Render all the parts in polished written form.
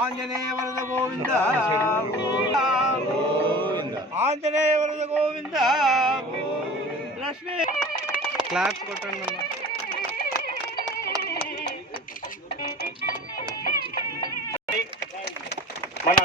ఆంజనేయ వరద గోవింద ఆంజనేయ వరద గోవింద లక్ష్మీ క్లాప్స్ కొట్టండి మన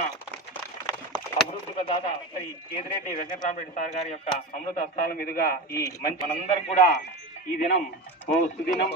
అభివృద్ధి ప్రదాత శ్రీ కేదిరెడ్డి వెంకటరామరెడ్డి సార్ గారి యొక్క అమృత హస్తాల మీదుగా ఈ మంచి మనందరం కూడా ఈ దినం ఓ సుదినం,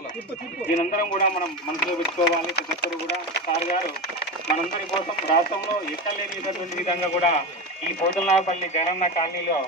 దీనందరం కూడా మనం మనసులో పెట్టుకోవాలి. ప్రతి ఒక్కరు కూడా సార్ గారు మనందరి కోసం రాష్ట్రంలో ఎక్కలేనిటువంటి విధంగా కూడా ఈ పోతులనాపల్లి జగనన్న కాలనీలో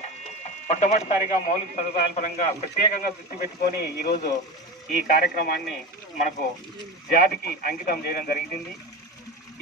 మొట్టమొదటిసారిగా మౌలిక సదుపాయాల పరంగా ప్రత్యేకంగా దృష్టి పెట్టుకొని ఈరోజు ఈ కార్యక్రమాన్ని మనకు జాతికి అంకితం చేయడం జరిగింది.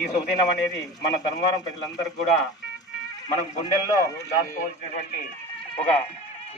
ఈ శుభదినం అనేది మన ధర్మవరం ప్రజలందరికీ కూడా మనం గుండెల్లో దాచుకోవాల్సినటువంటి ఒక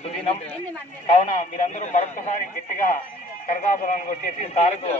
సుదినం. కావున మీరందరూ మరొకసారి గట్టిగా కరతాపురానికి వచ్చేసి సార్కు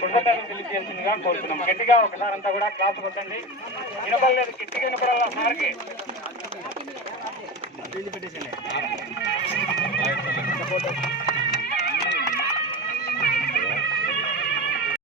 కృతజ్ఞతలు తెలియజేసిందిగా కోరుతున్నాం. గట్టిగా ఒకసారి అంతా కూడా క్లాస్ కొట్టండి. వినపడలేదు, గట్టిగా వినపడాల సార్కి.